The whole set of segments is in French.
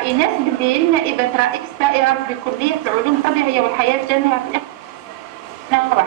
إيناس جبيل نائبة رئيس دائرة بكلية العلوم الطبيعية والحياة جامعة مرحبا.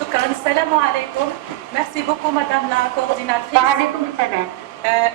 شكرا. السلام عليكم. Merci beaucoup Madame la coordinatrice. وعليكم السلام.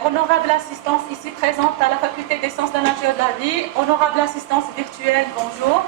Honorable assistance ici présente à la faculté des sciences de la nature et de la vie, honorable assistance virtuelle, bonjour.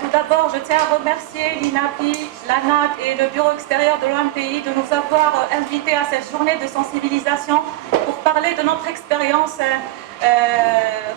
Tout d'abord, je tiens à remercier l'INAPI, l'ANAD et le bureau extérieur de l'OMPI de nous avoir invités à cette journée de sensibilisation pour parler de notre expérience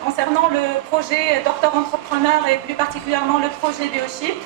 concernant le projet Docteur Entrepreneur et plus particulièrement le projet BioChip.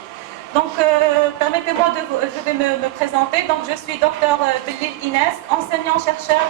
Donc, permettez-moi je vais me présenter. Donc, je suis Dr Belil Inès, enseignant-chercheur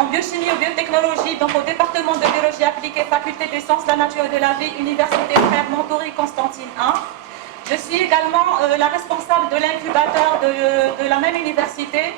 en biochimie et biotechnologie, donc au département de biologie appliquée, faculté des sciences de la nature et de la vie, université Frères Montori Constantine 1. Je suis également la responsable de l'incubateur de la même université,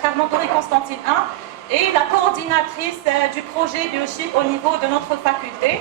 Frères Montori Constantine 1, et la coordinatrice du projet BioChip au niveau de notre faculté.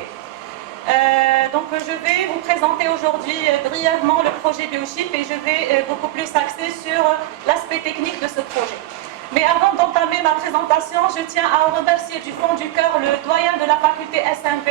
Donc je vais vous présenter aujourd'hui brièvement le projet BioChip et je vais beaucoup plus axer sur l'aspect technique de ce projet. Mais avant d'entamer ma présentation, je tiens à remercier du fond du cœur le doyen de la faculté SMV,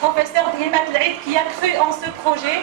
professeur Drimat Laïd, qui a cru en ce projet.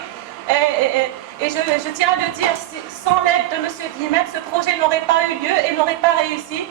Et je tiens à le dire, sans l'aide de M. Drimat, ce projet n'aurait pas eu lieu et n'aurait pas réussi.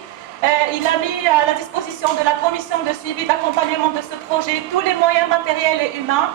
Il a mis à la disposition de la commission de suivi d'accompagnement de ce projet tous les moyens matériels et humains.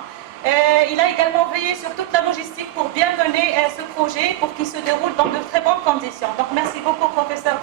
Il a également veillé sur toute la logistique pour bien mener ce projet, pour qu'il se déroule dans de très bonnes conditions. Donc merci beaucoup, professeur.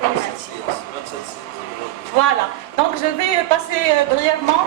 Voilà, donc je vais passer brièvement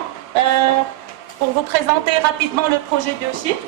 pour vous présenter rapidement le projet BioChip.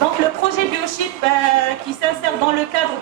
Donc le projet BioChip qui s'insère dans le cadre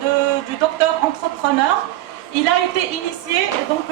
du docteur entrepreneur, il a été initié donc,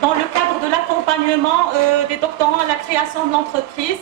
dans le cadre de l'accompagnement des doctorants à la création de l'entreprise.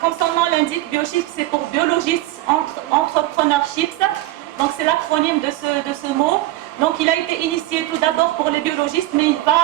Comme son nom l'indique, BioChip, c'est pour Biologists Entrepreneurships. Donc c'est l'acronyme de ce mot. Donc il a été initié tout d'abord pour les biologistes, mais il va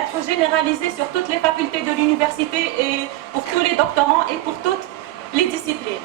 être généralisé sur toutes les facultés de l'université et pour tous les doctorants et pour toutes les disciplines.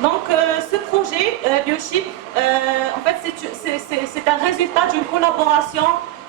Donc ce projet BioChip, en fait c'est un résultat d'une collaboration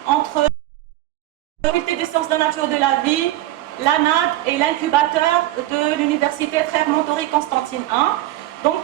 entre la faculté des sciences de la nature et de la vie, l'ANAD et l'incubateur de l'université Frères Montori Constantine 1. Donc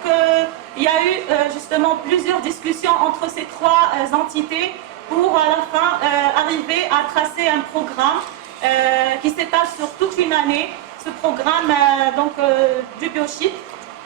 il y a eu justement plusieurs discussions entre ces trois entités pour à la fin arriver à tracer un programme qui s'étale sur toute une année, ce programme du BioChip,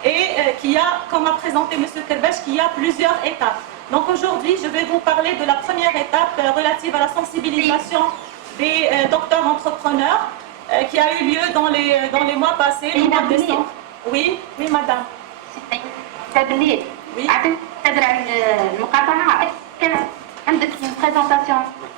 et qui a, comme a présenté M. Kerbesh, qui a plusieurs étapes. Donc aujourd'hui, je vais vous parler de la première étape relative à la sensibilisation des docteurs entrepreneurs qui a eu lieu dans les mois passés, le mois de décembre. Oui, oui, madame. تبليغ. Oui. أعتذر عن المقاطعة. كان عندك une présentation.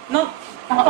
Non. Non,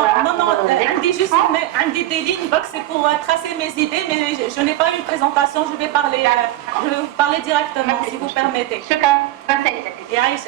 عندي des lignes, c'est pour tracer mes idées, mais je n'ai pas une présentation, je vais vous parler directement, si vous permettez.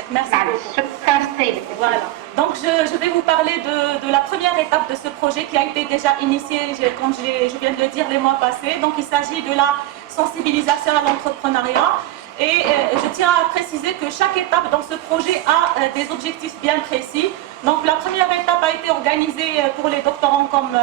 Merci beaucoup. Voilà. Donc je vais vous parler de la première étape de ce projet qui a été déjà initié, comme je viens de le dire, les mois passés. Donc il s'agit de la sensibilisation à l'entrepreneuriat. Et je tiens à préciser que chaque étape dans ce projet a des objectifs bien précis. Donc la première étape a été organisée pour les doctorants comme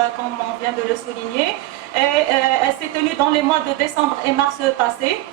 on vient de le souligner. Elle s'est tenue dans les mois de décembre et mars passés.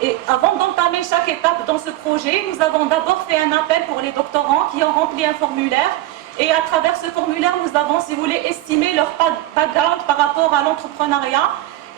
Et avant d'entamer chaque étape dans ce projet, nous avons d'abord fait un appel pour les doctorants qui ont rempli un formulaire. Et à travers ce formulaire, nous avons, si vous voulez, estimé leur background par rapport à l'entrepreneuriat.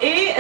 Et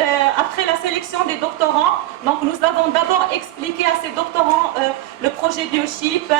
après la sélection des doctorants, donc nous avons d'abord expliqué à ces doctorants le projet BioChip,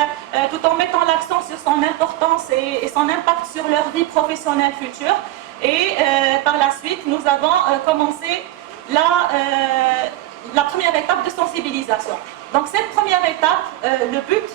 tout en mettant l'accent sur son importance et son impact sur leur vie professionnelle future. Et par la suite, nous avons commencé la première étape de sensibilisation. Donc cette première étape, le but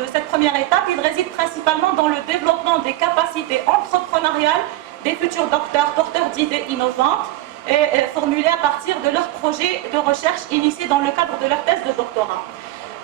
de cette première étape, il réside principalement dans le développement des capacités entrepreneuriales des futurs docteurs, porteurs d'idées innovantes, et formulés à partir de leur projet de recherche initié dans le cadre de leur thèse de doctorat.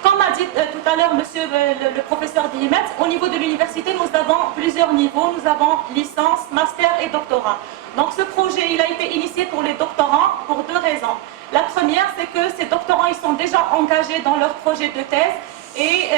Comme a dit tout à l'heure le professeur Dimet, au niveau de l'université, nous avons plusieurs niveaux. Nous avons licence, master et doctorat. Donc ce projet, il a été initié pour les doctorants pour deux raisons. La première, c'est que ces doctorants, ils sont déjà engagés dans leur projet de thèse. Et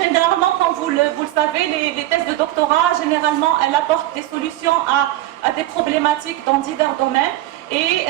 généralement, comme vous le savez, les thèses de doctorat, généralement, elles apportent des solutions à à des problématiques dans divers domaines et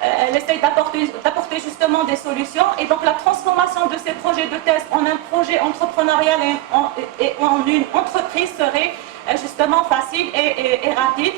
elle essaye d'apporter justement des solutions. Et donc la transformation de ces projets de thèse en un projet entrepreneurial et en une entreprise serait justement facile et rapide.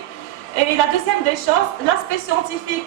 Et la deuxième des choses, l'aspect scientifique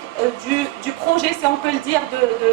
du projet, si on peut le dire,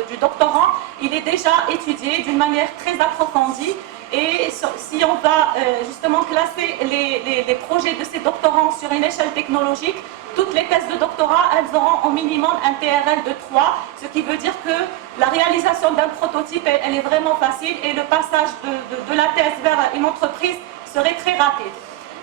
du doctorant, il est déjà étudié d'une manière très approfondie. Et si on va justement classer les projets de ces doctorants sur une échelle technologique, toutes les thèses de doctorat, elles auront au minimum un TRL de 3, ce qui veut dire que la réalisation d'un prototype, elle est vraiment facile et le passage de la thèse vers une entreprise serait très rapide.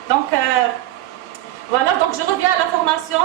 Donc, voilà, donc je reviens à la formation.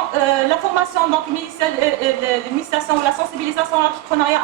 La formation, donc l'initiation ou la sensibilisation à l'entrepreneuriat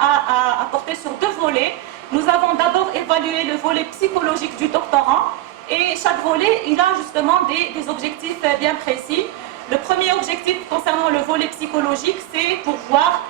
a porté sur 2 volets. Nous avons d'abord évalué le volet psychologique du doctorant et chaque volet, il a justement des objectifs bien précis. Le premier objectif concernant le volet psychologique, c'est pour voir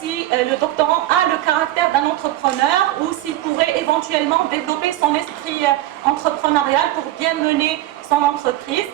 si le doctorant a le caractère d'un entrepreneur ou s'il pourrait éventuellement développer son esprit entrepreneurial pour bien mener son entreprise.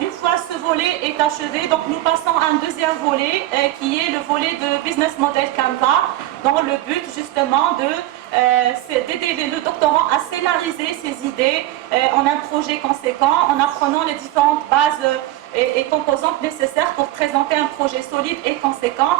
Une fois ce volet est achevé, donc nous passons à un deuxième volet qui est le volet de Business Model Canva, dans le but justement d'aider le doctorant à scénariser ses idées en un projet conséquent, en apprenant les différentes bases et composantes nécessaires pour présenter un projet solide et conséquent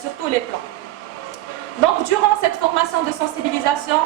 sur tous les plans. Donc, durant cette formation de sensibilisation,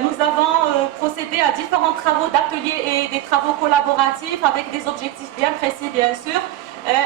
nous avons procédé à différents travaux d'atelier et des travaux collaboratifs avec des objectifs bien précis, bien sûr,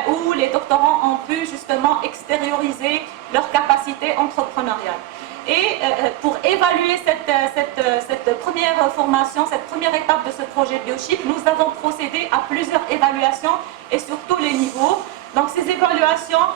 où les doctorants ont pu justement extérioriser leurs capacités entrepreneuriales. Et pour évaluer cette première formation, cette première étape de ce projet BioChip, nous avons procédé à plusieurs évaluations et sur tous les niveaux. Donc ces évaluations,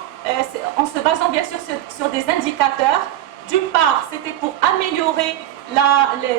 en se basant bien sûr sur des indicateurs, d'une part, c'était pour améliorer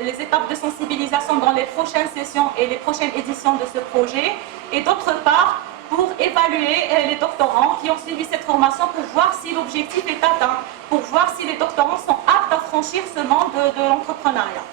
les étapes de sensibilisation dans les prochaines sessions et les prochaines éditions de ce projet, et d'autre part, pour évaluer les doctorants qui ont suivi cette formation pour voir si l'objectif est atteint, pour voir si les doctorants sont aptes à franchir ce monde de l'entrepreneuriat.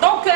Donc,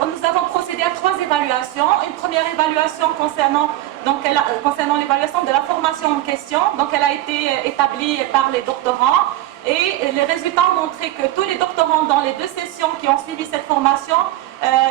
nous avons procédé à 3 évaluations. Une première évaluation concernant l'évaluation de la formation en question. Donc, elle a été établie par les doctorants. Et les résultats ont montré que tous les doctorants dans les 2 sessions qui ont suivi cette formation,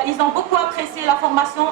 ils ont beaucoup apprécié la formation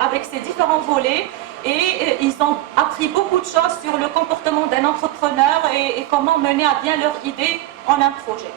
avec ses différents volets. Et ils ont appris beaucoup de choses sur le comportement d'un entrepreneur et comment mener à bien leur idée en un projet.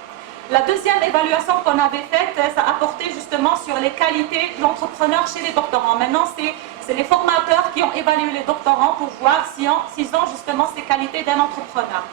La deuxième évaluation qu'on avait faite, ça a porté justement sur les qualités de l'entrepreneur chez les doctorants. Maintenant, c'est les formateurs qui ont évalué les doctorants pour voir s'ils ont justement ces qualités d'un entrepreneur.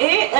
Et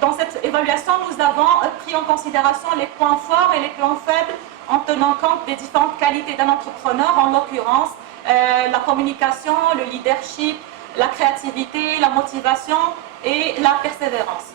dans cette évaluation, nous avons pris en considération les points forts et les points faibles en tenant compte des différentes qualités d'un entrepreneur, en l'occurrence la communication, le leadership, la créativité, la motivation et la persévérance.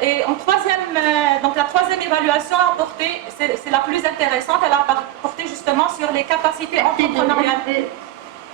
Et en donc la troisième évaluation a porté, c'est la plus intéressante, elle a porté justement sur les capacités entrepreneuriales.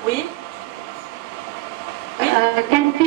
Oui. كان في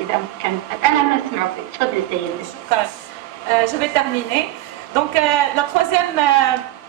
إذا أمكن أنا ما أسمعك تفضلي سيدي. Je vais terminer. Donc la troisième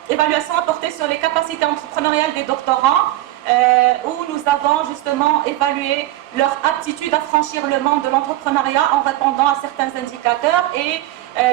évaluation a porté sur les capacités entrepreneuriales des doctorants, où nous avons justement évalué leur aptitude à franchir le monde de l'entrepreneuriat en répondant à certains indicateurs. Et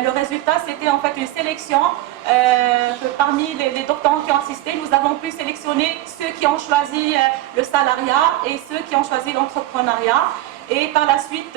le résultat, c'était en fait une sélection que parmi les doctorants qui ont assisté, nous avons pu sélectionner ceux qui ont choisi le salariat et ceux qui ont choisi l'entrepreneuriat. Et par la suite,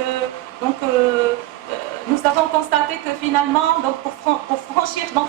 nous avons constaté que finalement, donc pour franchir donc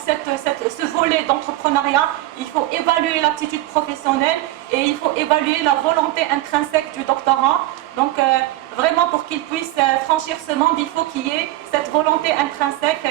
ce volet d'entrepreneuriat, il faut évaluer l'aptitude professionnelle et il faut évaluer la volonté intrinsèque du doctorant. Donc vraiment pour qu'il puisse franchir ce monde, il faut qu'il y ait cette volonté intrinsèque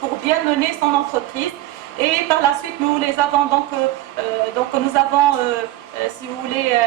pour bien mener son entreprise. Et par la suite, nous les avons nous avons, si vous voulez,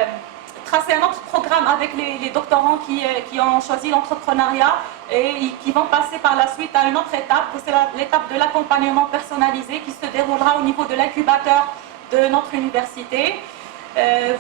tracé un autre programme avec les doctorants qui ont choisi l'entrepreneuriat et qui vont passer par la suite à une autre étape, c'est l'étape de l'accompagnement personnalisé qui se déroulera au niveau de l'incubateur de notre université.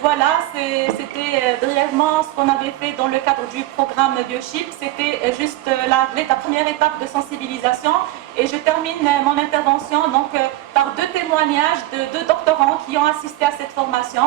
Voilà, c'était brièvement ce qu'on avait fait dans le cadre du programme Biochip. C'était juste la première étape de sensibilisation. Et je termine mon intervention donc, par deux témoignages de deux doctorants qui ont assisté à cette formation.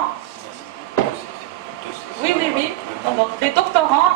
Oui. Donc, des doctorants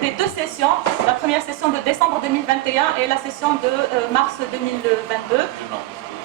des deux sessions, la première session de décembre 2021 et la session de mars 2022.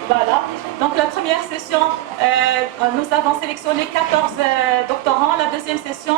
Voilà. Donc la première session, nous avons sélectionné 14 doctorants. La deuxième session,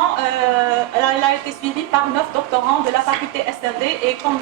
elle a été suivie par 9 doctorants de la faculté SRD. Et comme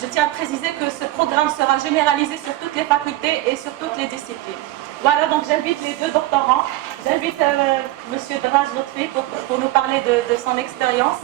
je tiens à préciser que ce programme sera généralisé sur toutes les facultés et sur toutes les disciplines. Voilà, donc j'invite les deux doctorants. J'invite M. Draj Lotfi pour nous parler de son expérience.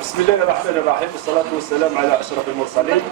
Bismillahirrahmanirrahim. Wassalatu wassalam ala ashrafil mursalin.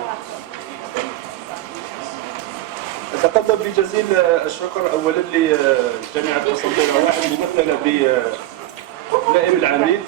أتقدم بجزيل الشكر أولا لجامعة قسنطينة واحد ممثلة بنائب العميد،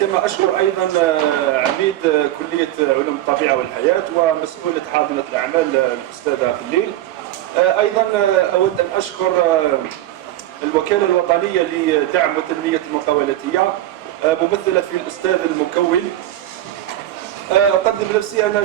كما أشكر أيضا عميد كلية علوم الطبيعة والحياة ومسؤولة حاضنة الأعمال الأستاذة خليل. أيضا أود أن أشكر الوكالة الوطنية لدعم وتنمية المقاولاتية ممثلة في الأستاذ المكون. أقدم نفسي أنا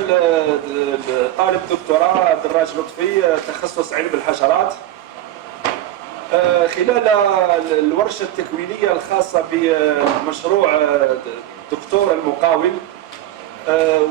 طالب دكتوراه دراج لطفي تخصص علم الحشرات. خلال الورشة التكوينية الخاصة بمشروع دكتور المقاول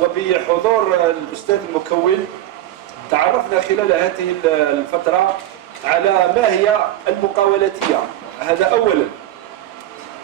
وبحضور الأستاذ المكون تعرفنا خلال هذه الفترة على ما هي المقاولاتية. هذا أولا.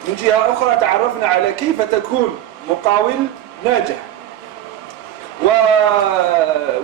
من جهة أخرى تعرفنا على كيف تكون مقاول ناجح.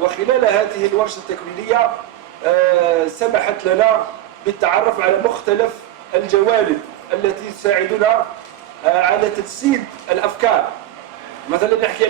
وخلال هذه الورشة التكوينية سمحت لنا بالتعرف على مختلف الجوانب التي تساعدنا على تجسيد الأفكار. مثلا نحكي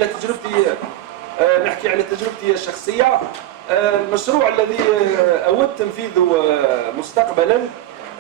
على تجربتي الشخصية. المشروع الذي أود تنفيذه مستقبلا،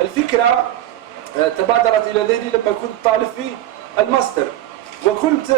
الفكرة تبادرت إلى ذهني لما كنت طالب في الماستر، وكنت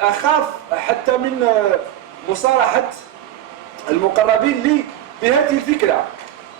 أخاف حتى من مصارحة المقربين لي بهذه الفكرة.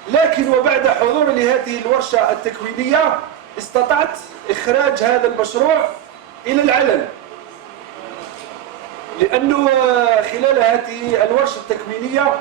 لكن وبعد حضور لهذه الورشة التكوينية استطعت إخراج هذا المشروع إلى العلن، لأنه خلال هذه الورشة التكوينية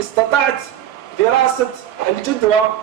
استطعت دراسة الجدوى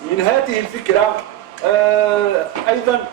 من هذه الفكرة، أيضا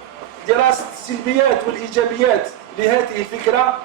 دراسة السلبيات والإيجابيات لهذه الفكرة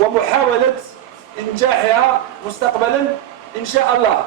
ومحاولة إنجاحها مستقبلا إن شاء الله.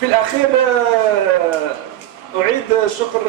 في الأخير أعيد شكر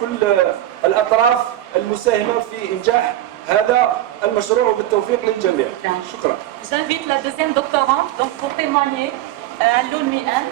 كل الأطراف المساهمة في إنجاح هذا المشروع وبالتوفيق للجميع. شكرا. J'invite la deuxième doctorante donc pour témoigner à l'UNMIN.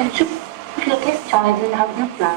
نشوف الكيستيون اللي نعاود نطلع.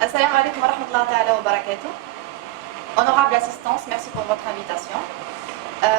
Assalamu alaikum wa rahmatullahi ta'ala wa barakatuh. Honorable assistance, merci pour votre invitation.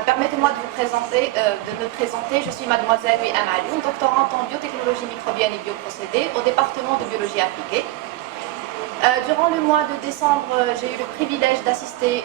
Permettez-moi de me présenter. Je suis mademoiselle Wiam Alioune, doctorante en biotechnologie microbienne et bioprocédés au département de biologie appliquée. Durant le mois de décembre, j'ai eu le privilège d'assister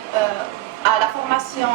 à la formation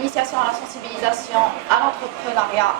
Initiation à la sensibilisation à l'entrepreneuriat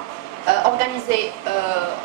organisée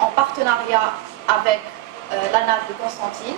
en partenariat avec l'ANAD de Constantine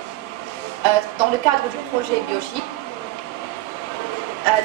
dans le cadre du projet Biochip.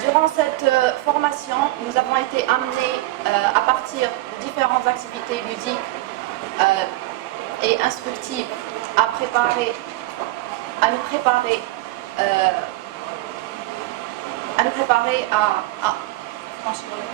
Durant cette formation, nous avons été amenés à partir de différentes activités ludiques et instructives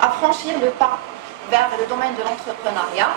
à franchir le pas vers le domaine de l'entrepreneuriat.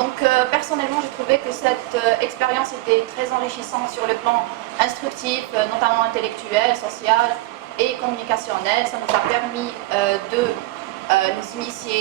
Donc personnellement, j'ai trouvé que cette expérience était très enrichissante sur le plan instructif, notamment intellectuel, social et communicationnel. Ça nous a permis de nous initier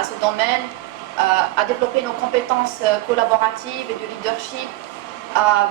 à ce domaine, à développer nos compétences collaboratives et de leadership,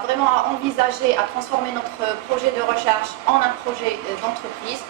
vraiment à envisager, à transformer notre projet de recherche en un projet d'entreprise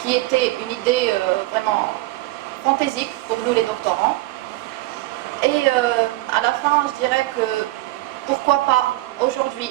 qui était une idée vraiment fantaisique pour nous les doctorants. Et à la fin, je dirais que pourquoi pas aujourd'hui,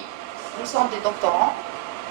nous sommes des doctorants,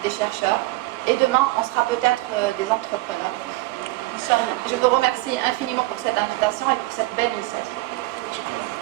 des chercheurs, et demain, on sera peut-être des entrepreneurs. Je vous remercie infiniment pour cette invitation et pour cette belle initiative.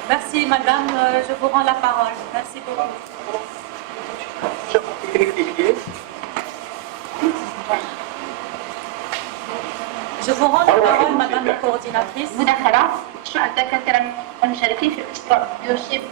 Merci madame, je vous rends la parole. Merci beaucoup. Je vous rends la parole madame la coordinatrice. مداخلة مشروع الدكاترة المشاركين في مشروع بيوشيب.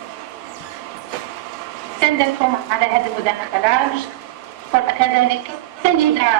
سندكم على هذه المداخلة، نشكر كذلك السيدة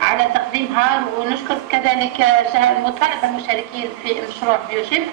على تقديمها، ونشكر كذلك الطلبة المشاركين في مشروع بيوشيب.